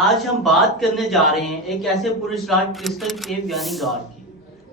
آج ہم بات کرنے جا رہے ہیں ایک ایسے پراسرار کرسٹل کیو یعنی غار کی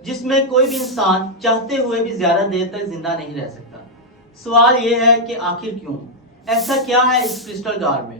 جس میں کوئی بھی انسان چاہتے ہوئے بھی زیادہ دیر تک زندہ نہیں رہ سکتا۔ سوال یہ ہے کہ آخر کیوں؟ ایسا کیا ہے اس کرسٹل غار میں؟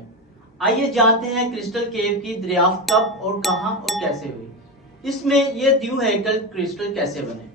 آئیے جانتے ہیں کرسٹل کیو کی دریافت کب اور کہاں اور کیسے ہوئی، اس میں یہ دیو ہیکل کرسٹل کیسے بنے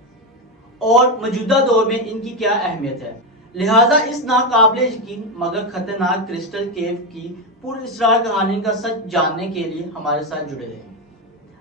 اور موجودہ دور میں ان کی کیا اہمیت ہے۔ لہٰذا اس ناقابل یقین مگر خطرناک کرسٹل کیو کی پراسرار کہانی کا سچ جاننے کے لیے ہمارے ساتھ جڑے رہیں۔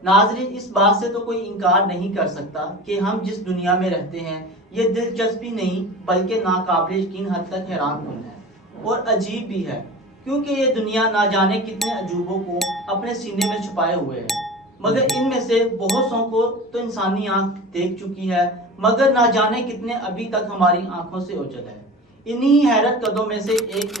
ناظرین، اس بات سے تو کوئی انکار نہیں کر سکتا کہ ہم جس دنیا میں رہتے ہیں یہ دلچسپی نہیں بلکہ ناقابل یقین حد تک حیران کن ہے اور عجیب بھی ہے، کیونکہ یہ دنیا نہ جانے کتنے عجوبوں کو اپنے سینے میں چھپائے ہوئے ہے، مگر ان میں سے بہت سو کو تو انسانی آنکھ دیکھ چکی ہے، مگر نہ جانے کتنے ابھی تک ہماری آنکھوں سے اوجھل ہے۔ انہی حیرت قدوں میں سے ایک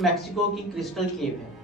میکسیکو کی کرسٹل کیو ہے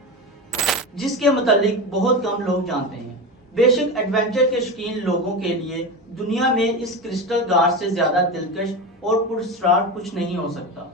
جس کے متعلق بہت کم لوگ جانتے ہیں۔ بے شک ایڈونچر کے شوقین لوگوں کے لیے دنیا میں اس کرسٹل غار سے زیادہ دلکش اور پراسرار کچھ نہیں ہو سکتا،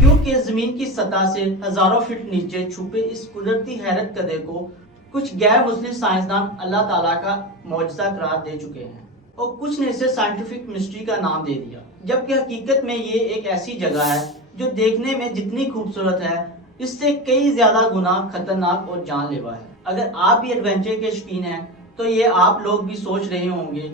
کیونکہ زمین کی سطح سے ہزاروں فٹ نیچے چھپے اس قدرتی حیرت کدے کو کچھ غیر مسلم سائنسدان اللہ تعالیٰ کا معجزہ قرار دے چکے ہیں اور کچھ نے اسے سائنٹیفک مسٹری کا نام دے دیا، جبکہ حقیقت میں یہ ایک ایسی جگہ ہے جو دیکھنے میں جتنی خوبصورت ہے اس سے کئی زیادہ گنا خطرناک اور جان لیوا ہے۔ اگر آپ بھی ایڈونچر کے شوقین ہیں تو یہ آپ لوگ بھی سوچ رہے ہوں گے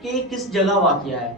کہ یہ کس جگہ واقع ہے،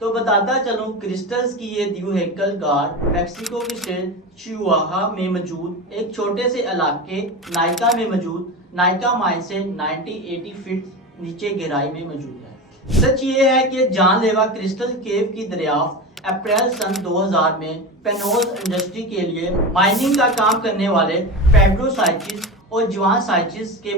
تو بتاتا چلوں، کرسٹلز کی یہ دیو ہیکل غار میکسیکو کے اسٹیٹ چیواہا میں موجود ایک چھوٹے سے علاقے نائکا میں موجود نائکا مائن سے 90-80 فٹ نیچے گہرائی میں موجود ہے۔ سچ یہ ہے کہ جان لیوا کرسٹل کیو کی دریافت اپریل سن 2000 میں پینوز انڈسٹری کے لیے مائننگ کا کام کرنے والے پیڈرو سانچیز اور جوان سانچیز کے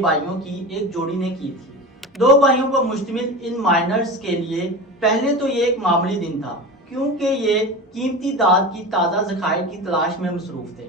بھائیوں کی ایک جوڑی نے کی تھی۔ دو بھائیوں پر مشتمل ان مائنرز کے لیے پہلے تو یہ ایک معمولی دن تھا، کیونکہ یہ قیمتی دھات کی تازہ ذخائر کی تلاش میں مصروف تھے،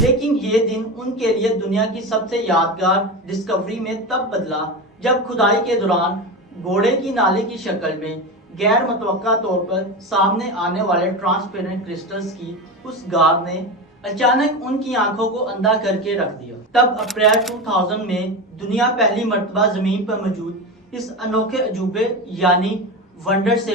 لیکن یہ دن ان کے لیے دنیا کی سب سے یادگار ڈسکوری میں تب بدلا جب کھدائی کے دوران گھوڑے کی نالی کی شکل میں غیر متوقع طور پر سامنے آنے والے ٹرانسپیرنٹ کرسٹلز کی اس غار نے اچانک ان کی آنکھوں کو اندھا کر کے رکھ دیا۔ تب اپریل 2000 میں دنیا پہلی مرتبہ زمین پر موجود اس انوکھے عجوبے یعنی ونڈر سے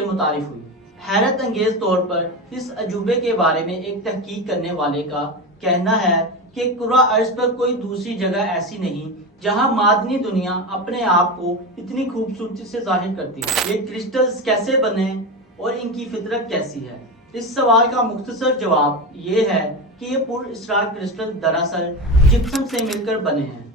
متعارف ہوئی۔ حیرت انگیز طور پر اس عجوبے کے بارے میں ایک تحقیق کرنے والے کا کہنا ہے کہ کرہ ارض پر کوئی دوسری جگہ ایسی نہیں جہاں معدنی دنیا اپنے آپ کو اتنی خوبصورتی سے ظاہر کرتی ہے۔ یہ کرسٹلز کیسے بنے اور ان کی فطرت کیسی ہے؟ اس سوال کا مختصر جواب یہ ہے کہ یہ پراسرار کرسٹل دراصل جپسم سے مل کر بنے ہیں۔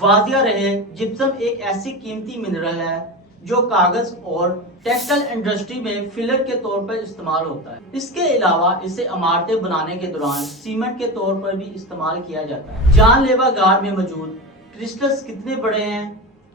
واضح رہے، جپسم ایک ایسی قیمتی منرل ہے جو کاغذ اور ٹیکسٹائل انڈسٹری میں فلر کے طور پر استعمال ہوتا ہے۔ اس کے علاوہ اسے عمارتیں بنانے کے دوران سیمنٹ کے طور پر بھی استعمال کیا جاتا ہے۔ جان لیوا غار میں موجود کرسٹلز کتنے بڑے ہیں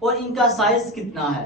اور ان کا سائز کتنا ہے،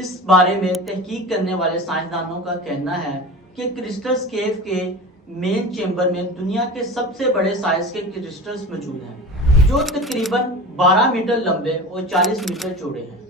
اس بارے میں تحقیق کرنے والے سائنسدانوں کا کہنا ہے کہ کرسٹلز کیو کے مین چیمبر میں دنیا کے سب سے بڑے سائز کے کرسٹلز موجود ہیں، جو تقریباً 12 میٹر لمبے اور 40 میٹر چوڑے ہیں۔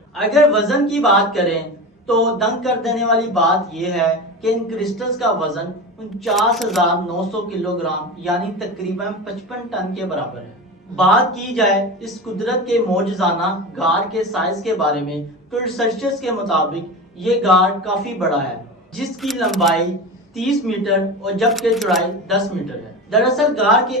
اگر وزن کی بات کریں تو دنگ کر دینے والی بات یہ ہے کہ ان کرسٹلز کا وزن 49,900 کلو گرام یعنی تقریباً 55 ٹن کے برابر ہے۔ بات کی جائے اس قدرت کے معجزانہ غار کے سائز کے بارے میں تو ریسرچرز کے مطابق یہ غار کافی بڑا ہے، جس کی لمبائی 30 میٹر اور جبکہ چوڑائی 10 میٹر ہے۔ دراصل غار کے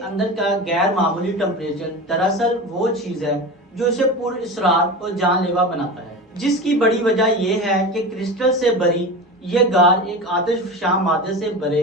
اندر کا غیر معمولی ٹمپریچر دراصل وہ چیز ہے جو اسے پراسرار اور جان لیوا بناتا ہے، جس کی بڑی وجہ یہ ہے کہ کرسٹل سے بھری یہ غار ایک آتش فشاں مادے سے بھرے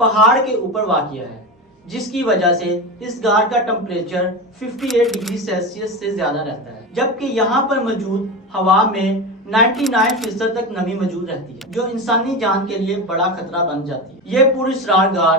پہاڑ کے اوپر واقع ہے، جس کی وجہ سے اس غار کا ٹمپریچر 58 ڈگری سیلسیس سے زیادہ رہتا ہے، جبکہ یہاں پر موجود ہوا میں 99% تک نمی موجود رہتی ہے، جو انسانی جان کے لیے بڑا خطرہ بن جاتی ہے۔ یہ پراسرار غار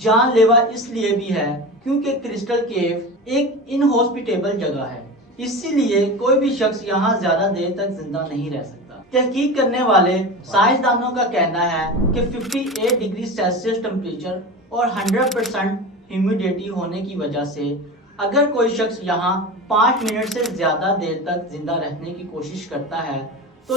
جان لیوا اس لیے بھی ہے کیونکہ کرسٹل کیو ایک انہاسپٹیبل جگہ ہے، اسی لیے کوئی بھی شخص یہاں زیادہ دیر تک زندہ نہیں رہ سکتا۔ تحقیق کرنے والے سائنسدانوں کا کہنا ہے کہ 58 ڈگری سیلسیس ٹمپریچر اور 100% ہیومیڈیٹی ہونے کی وجہ سے اگر کوئی شخص یہاں 5 منٹ سے زیادہ دیر تک زندہ رہنے کی کوشش کرتا ہے تو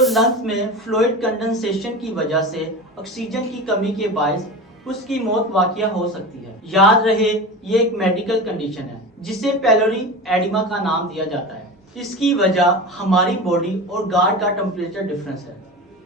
لنگز میں فلوئڈ کنڈنسیشن کی وجہ سے آکسیجن کی کمی کے باعث اس کی موت واقع ہو سکتی ہے۔ یاد رہے، یہ ایک میڈیکل کنڈیشن ہے جسے پیلوری ایڈیما کا نام دیا جاتا ہے۔ اس کی وجہ ہماری باڈی اور گار کا ٹمپریچر ڈفرنس ہے۔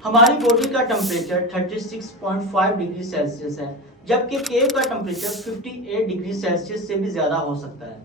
ہماری باڈی کا ٹمپریچر 36.5 ڈگری سیلسیس ہے، جبکہ کیو کا ٹمپریچر 58 ڈگری سیلسیس سے بھی زیادہ ہو سکتا ہے۔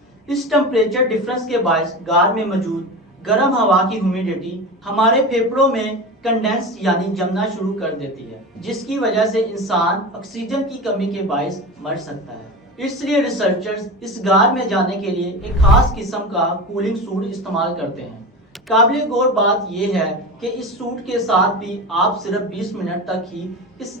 اس ٹمپریچر ڈفرنس کے باعث گار میں موجود گرم ہوا کی ہیومیڈیٹی ہمارے پھیپھڑوں میں کنڈینس یعنی جمنا شروع کر دیتی ہے، جس کی وجہ سے انسان آکسیجن کی کمی کے باعث مر سکتا ہے۔ اس لیے ریسرچرز اس غار میں جانے کے لیے ایک خاص قسم کا کولنگ سوٹ استعمال کرتے ہیں۔ قابل غور بات یہ ہے کہ اس سوٹ کے ساتھ بھی آپ صرف 20 منٹ تک ہی اس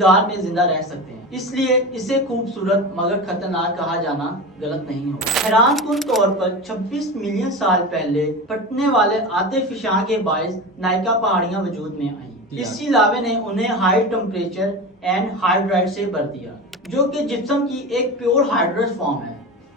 غار میں زندہ رہ سکتے ہیں، اس لیے اسے خوبصورت مگر خطرناک کہا جانا غلط نہیں ہوگا۔ حیران کن طور پر 26 ملین سال پہلے پھٹنے والے آتے فشاں کے باعث نائکا پہاڑیاں وجود میں آئیں۔ اسی لاوے نے انہیں ہائی ٹمپریچر اینڈ ہائیڈرائڈ سے بھر دیا، جو کہ جپسم کی ایک پیور ہائیڈرس فارم ہے۔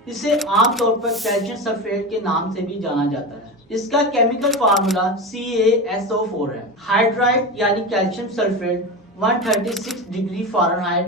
اسے عام طور پر کیلشیم سلفیٹ کے نام سے بھی جانا جاتا ہے۔ اس کا کیمیکل فارمولا CaSO4 ہے۔ ہائیڈرائڈ یعنی کیلشیم سلفیٹ 136 ڈگری فارنہائٹ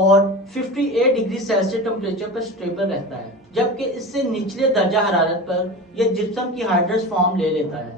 اور 58 ڈگری سیلسیس ٹمپریچر پر سٹیبل رہتا ہے، جبکہ اس سے نچلے درجہ حرارت پر یہ جپسم کی ہائیڈرس فارم لے لیتا ہے،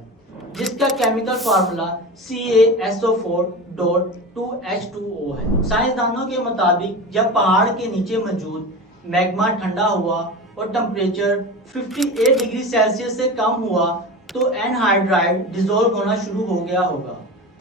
جس کا کیمیکل فارمولا CaSO4.2H2O ہے۔ سائنسدانوں کے مطابق جب پہاڑ کے نیچے موجود میگما ٹھنڈا ہوا اور ٹمپریچر 58 ڈگری سیلسیس سے کم ہوا تو اینہائیڈرائڈ ڈیزولو ہونا شروع ہو گیا ہوگا۔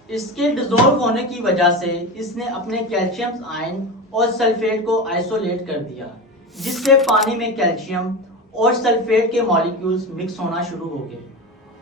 اس کے ڈیزولو ہونے کی وجہ سے اس نے اپنے کیلشیم آئن اور سلفیٹ کو آئسولیٹ کر دیا، جس سے پانی میں کیلشیم اور سلفیٹ کے مالیکیولز مکس ہونا شروع ہو گئے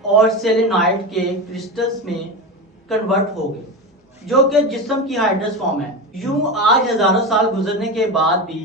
اور سیلینائڈ کے کرسٹلز میں کنورٹ ہو گئے، جو کہ جسم کی ہائیڈرس فارم ہے۔ یوں آج ہزاروں سال گزرنے کے بعد بھی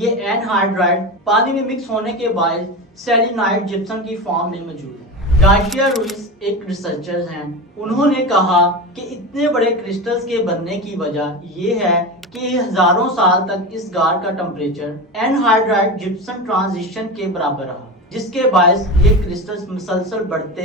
یہ اینہائیڈرائڈ پانی میں مکس ہونے کے باعث سیلینائڈ جپسم کی فارم میں موجود ہے۔ گارشیا روئز ایک ریسرچر ہیں۔ انہوں نے کہا کہ اتنے بڑے کرسٹلز کے بننے کی وجہ یہ ہے کہ ہزاروں سال تک اس غار کا ٹمپریچر اینہائیڈرائڈ جپسم ٹرانزیشن کے برابر رہا، جس کے باعث یہ کرسٹلز مسلسل بڑھتے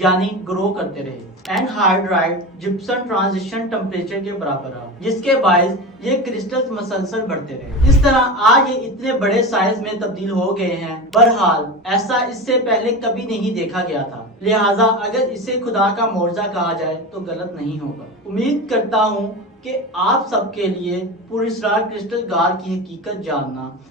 یعنی گرو کرتے رہے۔ اینہائیڈرائڈ جپسم ٹرانزیشن ٹمپریچر کے برابر رہا، جس کے باعث یہ کرسٹلز مسلسل بڑھتے رہے۔ اس طرح آج یہ اتنے بڑے سائز میں تبدیل ہو گئے ہیں۔ بہرحال ایسا اس سے پہلے کبھی نہیں دیکھا گیا تھا، لہٰذا اگر اسے خدا کا معجزہ کہا جائے تو غلط نہیں ہوگا۔ امید کرتا ہوں کہ آپ سب کے لیے پراسرار کرسٹل غار کی حقیقت جاننا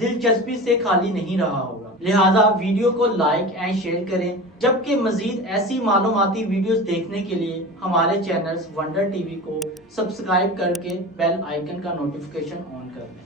دلچسپی سے خالی نہیں رہا ہوگا، لہٰذا ویڈیو کو لائک اینڈ شیئر کریں، جبکہ مزید ایسی معلوماتی ویڈیوز دیکھنے کے لیے ہمارے چینلز ونڈر ٹی وی کو سبسکرائب کر کے بیل آئیکن کا نوٹیفیکیشن آن کر لیں۔